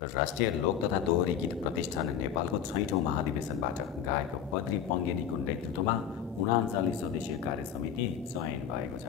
राष्ट्रिय लोक तथा दोहोरी गीत प्रतिष्ठान नेपालको 6औं महाधिवेशनबाट गायक बद्री पङ्गेनीको नेतृत्वमा 39 सदस्यीय कार्य समिति चयन भएको छ।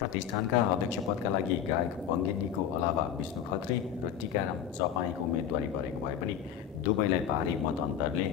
प्रतिष्ठानका अध्यक्ष पदका लागि गायक पङ्गेनीको अलावा विष्णु खत्री र टीकाराम चपाईको उम्मेदवारी गरेको भए पनि दुवैलाई भारी मत अन्तरले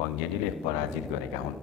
पङ्गेनीले पराजित गरेका हुन्।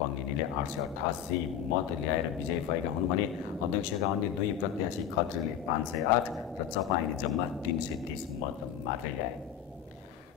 पङ्गेनीले 888 मत ल्याएर विजयी भएका हुन् भने अध्यक्षका अन्य दुई प्रत्याशी खत्रीले 508 र चपाईले जम्मा 330 मत मात्रै ल्याए।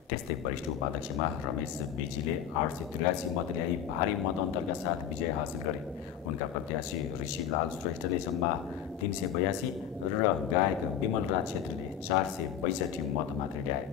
त्यस्तै वरिष्ठ उपाध्यक्षमा रमेश बिजीले 883 मत ल्याई भारी मत अन्तरका साथ विजय हासिल गरे। उनका प्रत्याशी ऋषिलाल श्रेष्ठले जम्मा 382 र गायक विमल राज छेत्रीले 462 मत मात्रै ल्याए।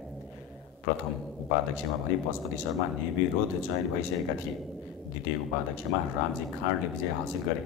प्रथम उपाध्यक्षमा भने पशुपति शर्मा निर्विरोध चयन भइसकेका थिए। द्वितीय उपाध्यक्षमा रामजी खाँडले विजय हासिल गरे।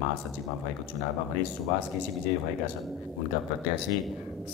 महासचिवमा भएको चुनावमा भने सुभाष केसी विजयी भएका छन्। उनका प्रत्याशी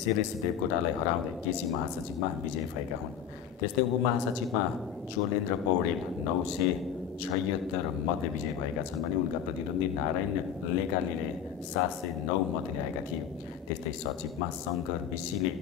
शिरीष देवकोटालाई हराउँदै केसी महासचिवमा विजयी भएका हुन्। त्यस्तै उपमहासचिवमा चोलेन्द्र पौडेल 976 मतले विजयी भएका छन् भने उनका प्रतिद्वन्दी नारायण लेकालीले 709 मत ल्याएका थिए। त्यस्तै सचिवमा शङ्कर विशीले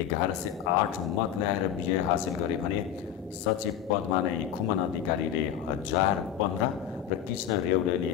1108 मत ल्याएर विजय हासिल गरे भने सचिव पदमा नै खुमन अधिकारीले 1015 र कृष्ण रेउडेले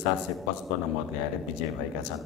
755 मत ल्याएर विजय भएका छन्।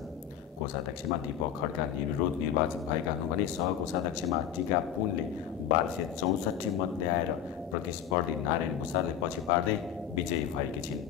कोषाध्यक्षमा दीपक खड्का निर्विरोध निर्वाचित भएका हुन् भने सहकोषाध्यक्षमा टीका पुनले 1264 मत ल्याएर प्रतिस्पर्धी नारायण भूषालले पछि पार्दै विजयी भएकी छिन्।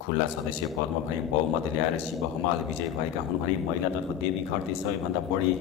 खुल्ला सदस्य पदमा भने बहुमत ल्याएर शिव हमाल विजयी भएका हुन् भने महिलातर्फ देवी घरती सबैभन्दा बढी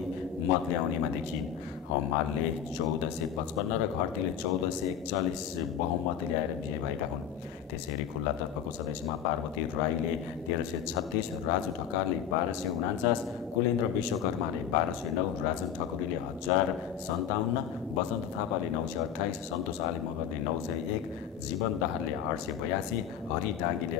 मत ल्याउनेमा देखिए। हमालले 1455 र घरतीले 1441 बहुमत ल्याएर विजयी भएका हुन्। त्यसैगरी खुल्लातर्फको सदस्यमा पार्वती राईले 1336, राजु ढकालले 1249, कुलेन्द्र विश्वकर्माले 1209, राजन ठकुरीले 1057, वसन्त थापाले 928, सन्तोष आली मगरले 901, जीवन दाहालले 882, हरि डाँगीले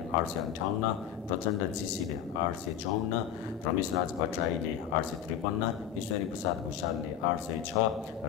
858, प्रचण्ड जीसीले 854, रमेश राज भट्टराईले 853, ईश्वरी प्रसाद भूषालले 806,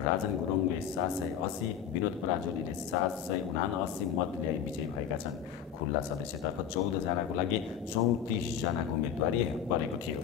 राजन गुरुङले 780, विनोद पराजुलीले 779 मत ल्याई विजयी भएका छन्। खुल्ला सदस्यतर्फ 14 जनाको लागि 34 जनाको उम्मेदवारी परेको थियो।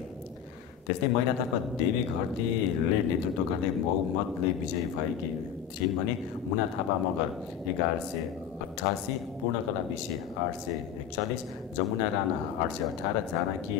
त्यस्तै महिलातर्फ देवी घरतीले नेतृत्व गर्दै बहुमतले विजयी भएकी छिन् भने मुना थापा मगर 1188, पूर्णकला विषय 841, जमुना राणा 818, जानकी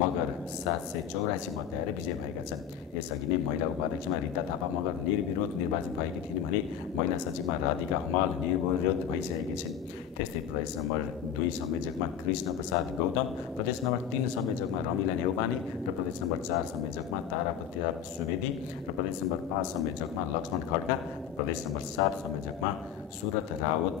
मगर 784 मत ल्याएर विजय भएका छन्। यसअघि नै महिला उपाध्यक्षमा रीता थापा मगर निर्विरोध निर्वाचित भएकी थिइन् भने महिला सचिवमा राधिका हमाल निर्विरोध भइसकेकी छिन्। त्यस्तै प्रदेश नम्बर 2 संयोजकमा कृष्ण प्रसाद गौतम, प्रदेश नम्बर 3 संयोजकमा रमिला नेउपाने र प्रदेश नम्बर 4 संयोजकमा तारा प्रताप सुवेदी र प्रदेश नम्बर 5 संयोजकमा लक्ष्मण खड्का, प्रदेश नम्बर 7 संयोजकमा सुरत रावत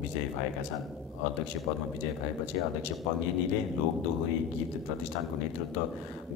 विजयी भएका छन्। अध्यक्ष पदमा विजय भएपछि अध्यक्ष पङ्गेनीले लोक दोहोरी गीत प्रतिष्ठानको नेतृत्व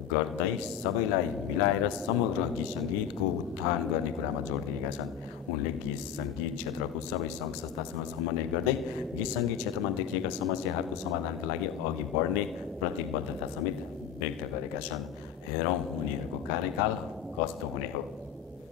गर्दै सबैलाई मिलाएर समग्र गीत सङ्गीतको उत्थान गर्ने कुरामा जोड दिएका छन्। उनले गीत सङ्गीत क्षेत्रको सबै सङ्घ संस्थासँग समन्वय गर्दै गीत सङ्गीत क्षेत्रमा देखिएका समस्याहरूको समाधानका लागि अघि बढ्ने प्रतिबद्धता समेत व्यक्त गरेका छन्। हेरौँ उनीहरूको कार्यकाल कस्तो हुने हो।